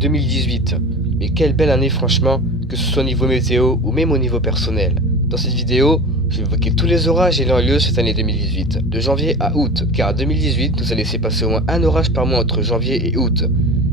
2018. Mais quelle belle année franchement, que ce soit au niveau météo ou même au niveau personnel. Dans cette vidéo, je vais évoquer tous les orages ayant lieu cette année 2018, de janvier à août, car 2018 nous a laissé passer au moins un orage par mois entre janvier et août.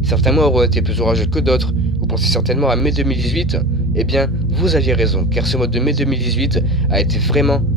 Certains mois auront été plus orageux que d'autres, vous pensez certainement à mai 2018 ? Eh bien, vous aviez raison, car ce mois de mai 2018 a été vraiment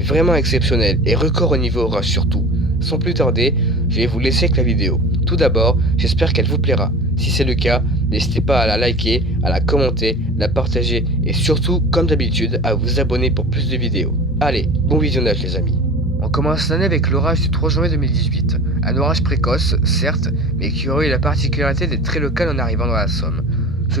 exceptionnel, et record au niveau orage surtout. Sans plus tarder, je vais vous laisser avec la vidéo. Tout d'abord, j'espère qu'elle vous plaira. Si c'est le cas, n'hésitez pas à la liker, à la commenter, la partager et surtout, comme d'habitude, à vous abonner pour plus de vidéos. Allez, bon visionnage les amis. On commence l'année avec l'orage du 3 janvier 2018. Un orage précoce, certes, mais qui aurait eu la particularité d'être très local en arrivant dans la Somme. Ce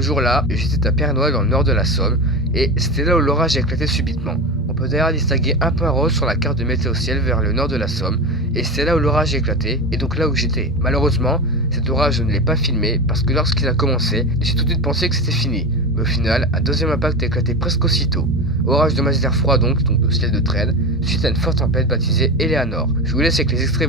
jour-là, j'étais à Pernoual dans le nord de la Somme, et c'était là où l'orage a éclaté subitement. On peut d'ailleurs distinguer un point rose sur la carte de météo ciel vers le nord de la Somme, et c'est là où l'orage a éclaté, et donc là où j'étais. Malheureusement, cet orage je ne l'ai pas filmé, parce que lorsqu'il a commencé, j'ai tout de suite pensé que c'était fini. Mais au final, un deuxième impact a éclaté presque aussitôt. Orage de masse d'air froid donc de ciel de traîne, suite à une forte tempête baptisée Eleanor. Je vous laisse avec les extraits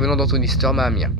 venant d'Anthony Storm à Amiens.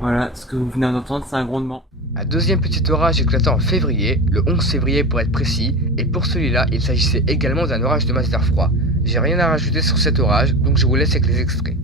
Voilà, ce que vous venez d'entendre, c'est un grondement. Un deuxième petit orage éclata en février, le 11 février pour être précis, et pour celui-là, il s'agissait également d'un orage de masse d'air froid. J'ai rien à rajouter sur cet orage, donc je vous laisse avec les extraits.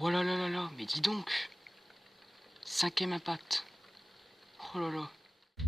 Oh là là là là, mais dis donc. Cinquième impact. Oh là là.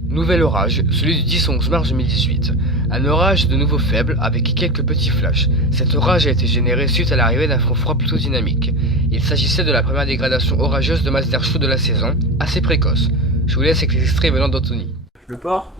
Nouvel orage, celui du 10 au 11 mars 2018. Un orage de nouveau faible avec quelques petits flashs. Cet orage a été généré suite à l'arrivée d'un front froid plutôt dynamique. Il s'agissait de la première dégradation orageuse de masse d'air chaud de la saison, assez précoce. Je vous laisse avec les extraits venant d'Anthony. Le port.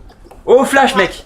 Oh, flash, mec!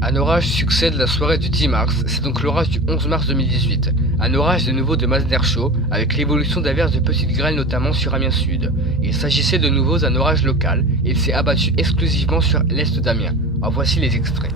Un orage succède la soirée du 10 mars, c'est donc l'orage du 11 mars 2018. Un orage de nouveau de masse d'air chaud, avec l'évolution d'averses de petites grêles notamment sur Amiens Sud. Il s'agissait de nouveau d'un orage local, et il s'est abattu exclusivement sur l'est d'Amiens. En voici les extraits.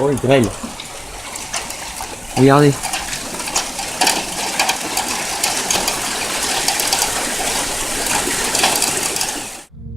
Oh, il grêle. Regardez.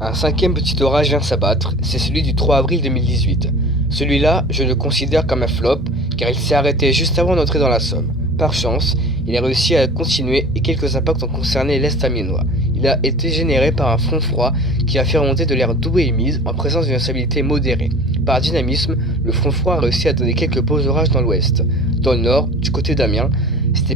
Un cinquième petit orage vient s'abattre, c'est celui du 3 avril 2018. Celui-là, je le considère comme un flop, car il s'est arrêté juste avant d'entrer dans la Somme. Par chance, il a réussi à continuer et quelques impacts ont concerné l'Est amiénois. Il a été généré par un front froid qui a fait remonter de l'air doux et humide en présence d'une instabilité modérée. Par dynamisme, le front froid a réussi à donner quelques beaux orages dans l'ouest. Dans le nord, du côté d'Amiens, c'était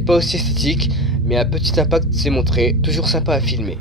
pas aussi esthétique, mais un petit impact s'est montré, toujours sympa à filmer.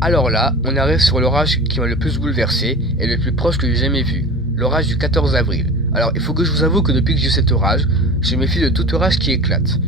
Alors là, on arrive sur l'orage qui m'a le plus bouleversé et le plus proche que j'ai jamais vu, l'orage du 14 avril. Alors il faut que je vous avoue que depuis que j'ai eu cet orage, je me méfie de tout orage qui éclate.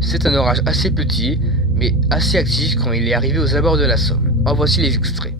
C'est un orage assez petit, mais assez actif quand il est arrivé aux abords de la Somme. En voici les extraits.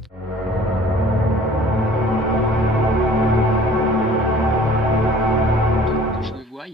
Que je le voie.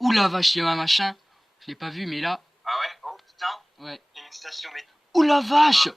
Ouh la vache, il y a un machin. Je l'ai pas vu, mais là. Ah ouais? Oh putain! Ouais. Il y a une station météo. Ouh la vache!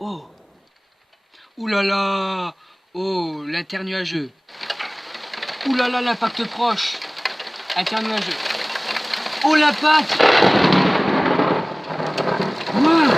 Oh! Ouh là là! Oh, l'internuageux! Ouh là là, l'impact proche! Internuageux! Oh l'impact! Wow!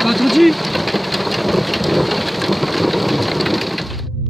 T'as entendu?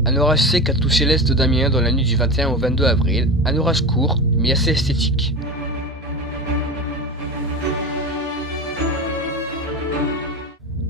Un orage sec a touché l'est d'Amiens dans la nuit du 21 au 22 avril, un orage court, mais assez esthétique.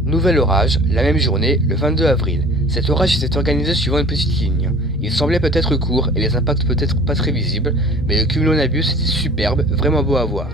Nouvel orage, la même journée, le 22 avril. Cet orage s'était organisé suivant une petite ligne. Il semblait peut-être court et les impacts peut-être pas très visibles, mais le cumulonimbus était superbe, vraiment beau à voir.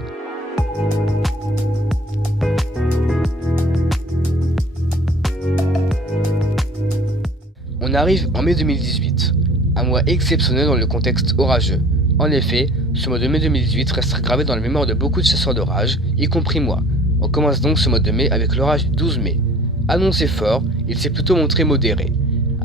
On arrive en mai 2018, un mois exceptionnel dans le contexte orageux. En effet, ce mois de mai 2018 restera gravé dans la mémoire de beaucoup de chasseurs d'orage, y compris moi. On commence donc ce mois de mai avec l'orage du 12 mai. Annoncé fort, il s'est plutôt montré modéré.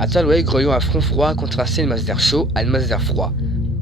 Un talouet grouillant à front froid a contrasté une masse d'air chaud à une masse d'air froid.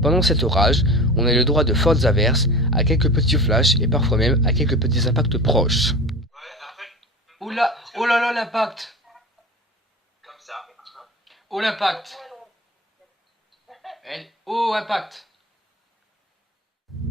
Pendant cet orage, on a eu le droit de fortes averses, à quelques petits flashs et parfois même à quelques petits impacts proches. Oula, oh là là, l'impact. Comme ça. Oh l'impact. Oh impact.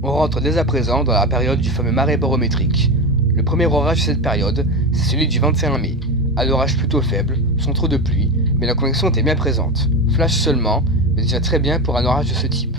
On rentre dès à présent dans la période du fameux marais barométrique. Le premier orage de cette période, c'est celui du 21 mai. Un orage plutôt faible, sans trop de pluie, mais la convection était bien présente. Flash seulement, mais déjà très bien pour un orage de ce type.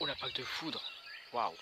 Oh l'impact de foudre. Waouh.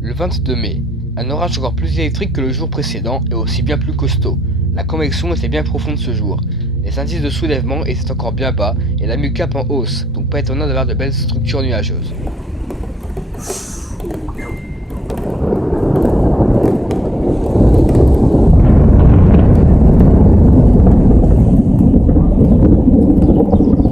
Le 22 mai, un orage encore plus électrique que le jour précédent et aussi bien plus costaud. La convection était bien profonde ce jour. Les indices de soulèvement étaient encore bien bas et la MUCAP en hausse, donc pas étonnant d'avoir de belles structures nuageuses.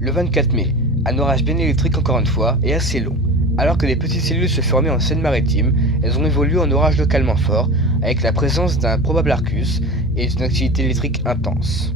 Le 24 mai, un orage bien électrique encore une fois et assez long. Alors que des petites cellules se formaient en Seine-Maritime, elles ont évolué en orage localement fort avec la présence d'un probable Arcus et d'une activité électrique intense.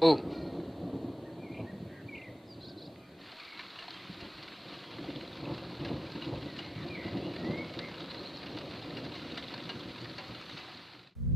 Oh!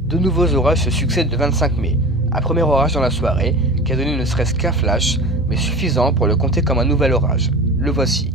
Deux nouveaux orages se succèdent le 25 mai. Un premier orage dans la soirée, qui a donné ne serait-ce qu'un flash, mais suffisant pour le compter comme un nouvel orage. Le voici.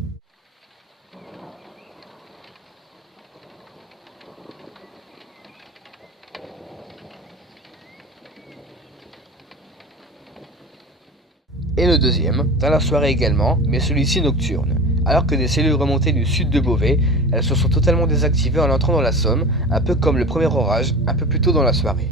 Et le deuxième, dans la soirée également, mais celui-ci nocturne. Alors que des cellules remontées du sud de Beauvais, elles se sont totalement désactivées en entrant dans la Somme, un peu comme le premier orage, un peu plus tôt dans la soirée.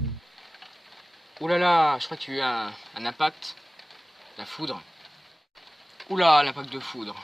Oh là là, je crois qu'il y a eu un impact. La foudre. Oula, l'impact de foudre.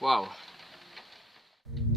Waouh.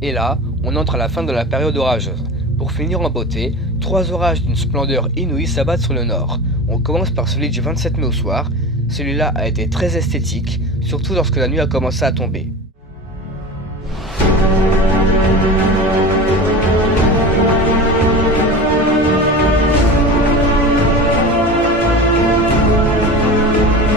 Et là, on entre à la fin de la période orageuse. Pour finir en beauté, 3 orages d'une splendeur inouïe s'abattent sur le nord. On commence par celui du 27 mai au soir. Celui-là a été très esthétique, surtout lorsque la nuit a commencé à tomber.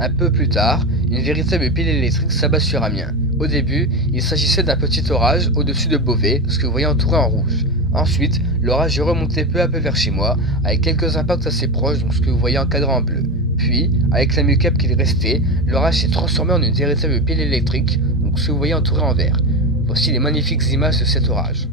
Un peu plus tard, une véritable pile électrique s'abat sur Amiens. Au début, il s'agissait d'un petit orage au-dessus de Beauvais, ce que vous voyez entouré en rouge. Ensuite, l'orage est remonté peu à peu vers chez moi, avec quelques impacts assez proches, donc ce que vous voyez encadré en bleu. Puis, avec la MUCAP qui est restée, l'orage s'est transformé en une véritable pile électrique, donc ce que vous voyez entouré en vert. Voici les magnifiques images de cet orage.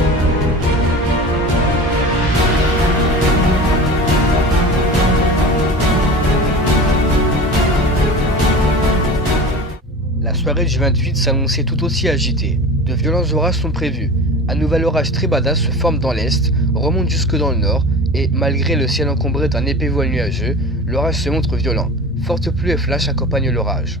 La soirée du 28 s'annonçait tout aussi agitée. De violents orages sont prévus. Un nouvel orage très badass se forme dans l'est, remonte jusque dans le nord, et malgré le ciel encombré d'un épais voile nuageux, l'orage se montre violent. Forte pluie et flash accompagnent l'orage.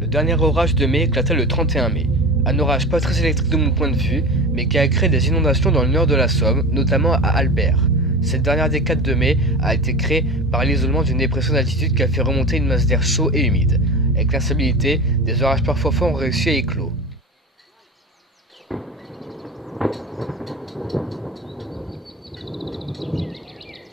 Le dernier orage de mai éclata le 31 mai. Un orage pas très électrique de mon point de vue, mais qui a créé des inondations dans le nord de la Somme, notamment à Albert. Cette dernière décade de mai a été créée par l'isolement d'une dépression d'altitude qui a fait remonter une masse d'air chaud et humide. Avec l'instabilité, des orages parfois forts ont réussi à éclore.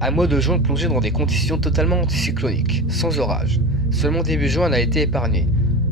Un mois de juin plongé dans des conditions totalement anticycloniques, sans orage. Seulement début juin a été épargné.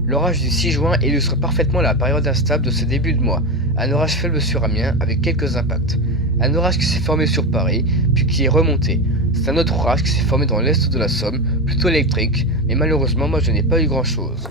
L'orage du 6 juin illustre parfaitement la période instable de ce début de mois. Un orage faible sur Amiens avec quelques impacts. Un orage qui s'est formé sur Paris, puis qui est remonté. C'est un autre orage qui s'est formé dans l'est de la Somme, plutôt électrique, mais malheureusement moi je n'ai pas eu grand chose.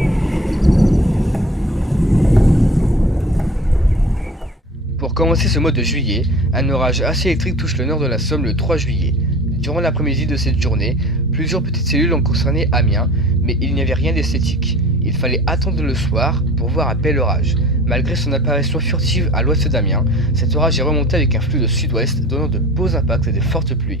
Pour commencer ce mois de juillet, un orage assez électrique touche le nord de la Somme le 3 juillet. Durant l'après-midi de cette journée, plusieurs petites cellules ont concerné Amiens, mais il n'y avait rien d'esthétique. Il fallait attendre le soir pour voir un bel orage. Malgré son apparition furtive à l'ouest d'Amiens, cet orage est remonté avec un flux de sud-ouest donnant de beaux impacts et de fortes pluies.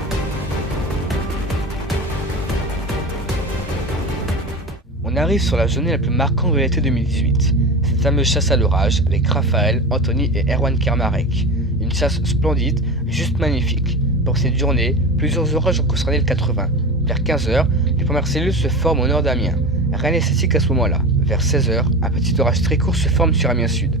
On arrive sur la journée la plus marquante de l'été 2018. Cette fameuse chasse à l'orage avec Raphaël, Anthony et Erwan Kermarek. Une chasse splendide, juste magnifique. Pour cette journée, plusieurs orages ont concerné le 80. Vers 15h, les premières cellules se forment au nord d'Amiens. Rien d'esthétique à ce moment-là. Vers 16h, un petit orage très court se forme sur Amiens Sud.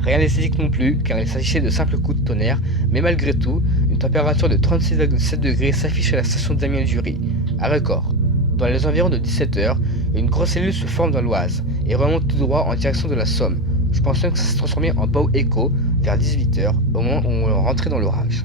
Rien d'esthétique non plus, car il s'agissait de simples coups de tonnerre, mais malgré tout, une température de 36,7 degrés s'affiche à la station d'Amiens-du-Riz, à record. Dans les environs de 17h, une grosse cellule se forme dans l'Oise et remonte tout droit en direction de la Somme. Je pense même que ça s'est transformé en Bow Echo vers 18h, au moment où on rentrait dans l'orage.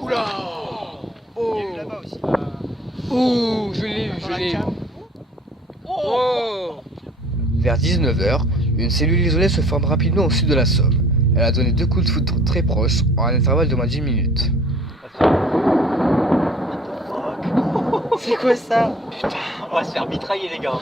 Oula! Oh! Il y a eu là-bas aussi. Oh, je l'ai eu. Oh! Vers 19h, une cellule isolée se forme rapidement au sud de la Somme. Elle a donné deux coups de foudre très proches en un intervalle de moins de 10 minutes. C'est quoi ça? Putain, on va se faire mitrailler les gars.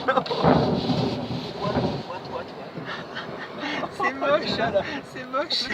C'est moche, c'est moche.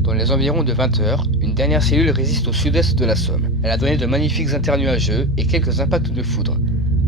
Dans les environs de 20h, une dernière cellule résiste au sud-est de la Somme. Elle a donné de magnifiques internuageux et quelques impacts de foudre.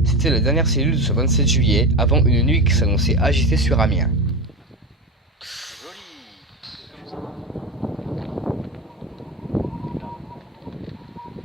C'était la dernière cellule de ce 27 juillet, avant une nuit qui s'annonçait agitée sur Amiens.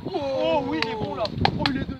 Oh oui, il est bon là. Oh, il est deux.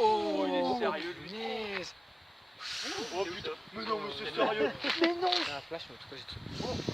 Oh, il est sérieux lui. Oh putain. Mais non, mais c'est sérieux. Mais non. Un flash, mais en tout cas, j'ai tout.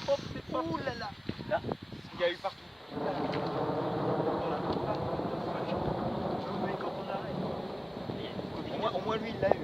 Oh, c'est pas. Ouh là là. Là, il y a eu partout. Au moins lui il l'a eu.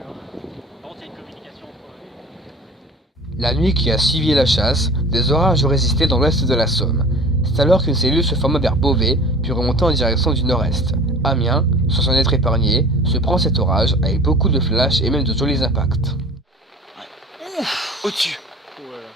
Par contre, il y a une communication entre. La nuit qui a suivi la chasse, des orages ont résisté dans l'ouest de la Somme. C'est alors qu'une cellule se forma vers Beauvais, puis remonta en direction du nord-est. Amiens, sans en être épargné, se prend cet orage avec beaucoup de flashs et même de jolis impacts. Ouf, au-dessus. Voilà.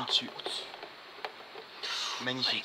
Au-dessus. Magnifique.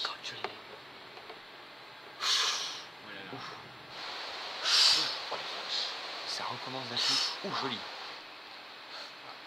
Ça recommence d'un coup. Ouh, joli.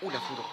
Ouh, la foudre.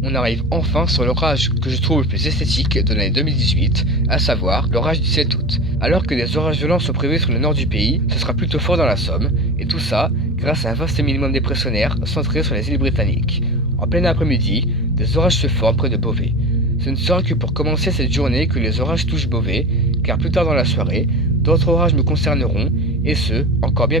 On arrive enfin sur l'orage que je trouve le plus esthétique de l'année 2018, à savoir l'orage du 7 août. Alors que des orages violents sont prévus sur le nord du pays, ce sera plutôt fort dans la Somme, et tout ça grâce à un vaste minimum dépressionnaire centré sur les îles britanniques. En plein après-midi, des orages se forment près de Beauvais. Ce ne sera que pour commencer cette journée que les orages touchent Beauvais, car plus tard dans la soirée, d'autres orages me concerneront, et ce, encore bien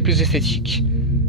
plus esthétiques.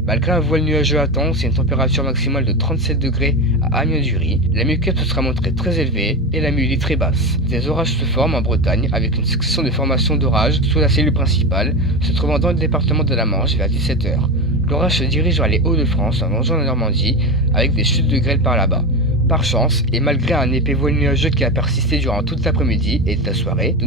Malgré un voile nuageux intense et une température maximale de 37 degrés à Amiens-du-Riz, la muquette se sera montrée très élevée et la mulie très basse. Des orages se forment en Bretagne avec une succession de formations d'orages sous la cellule principale, se trouvant dans le département de la Manche vers 17h. L'orage se dirige vers les Hauts-de-France en longeant la Normandie avec des chutes de grêle par là-bas. Par chance, et malgré un épais voile nuageux qui a persisté durant toute l'après-midi et la soirée, de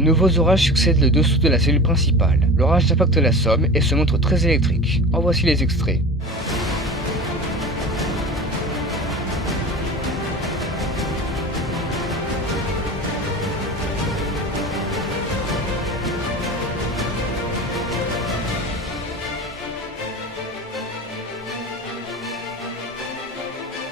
nouveaux orages succèdent le dessous de la cellule principale. L'orage impacte la Somme et se montre très électrique. En voici les extraits.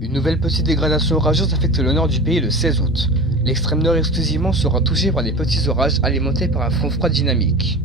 Une nouvelle petite dégradation orageuse affecte le nord du pays le 16 août. L'extrême nord exclusivement sera touché par des petits orages alimentés par un front froid dynamique.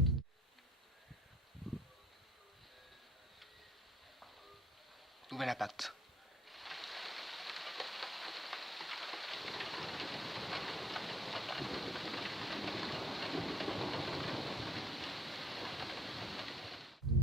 Nouvel impact.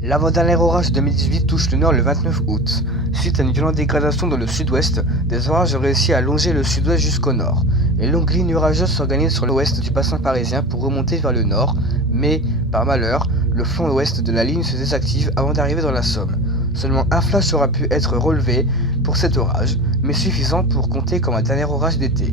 L'avant-dernier orage 2018 touche le nord le 29 août. Suite à une violente dégradation dans le sud-ouest, des orages ont réussi à longer le sud-ouest jusqu'au nord. Les longues lignes orageuses s'organisent sur l'ouest du bassin parisien pour remonter vers le nord, mais, par malheur, le flanc ouest de la ligne se désactive avant d'arriver dans la Somme. Seulement un flash aura pu être relevé pour cet orage, mais suffisant pour compter comme un dernier orage d'été.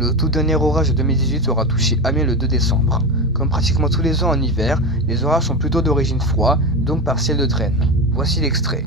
Le tout dernier orage de 2018 aura touché Amiens le 2 décembre. Comme pratiquement tous les ans en hiver, les orages sont plutôt d'origine froide, donc par ciel de traîne. Voici l'extrait.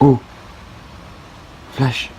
Oh, flash.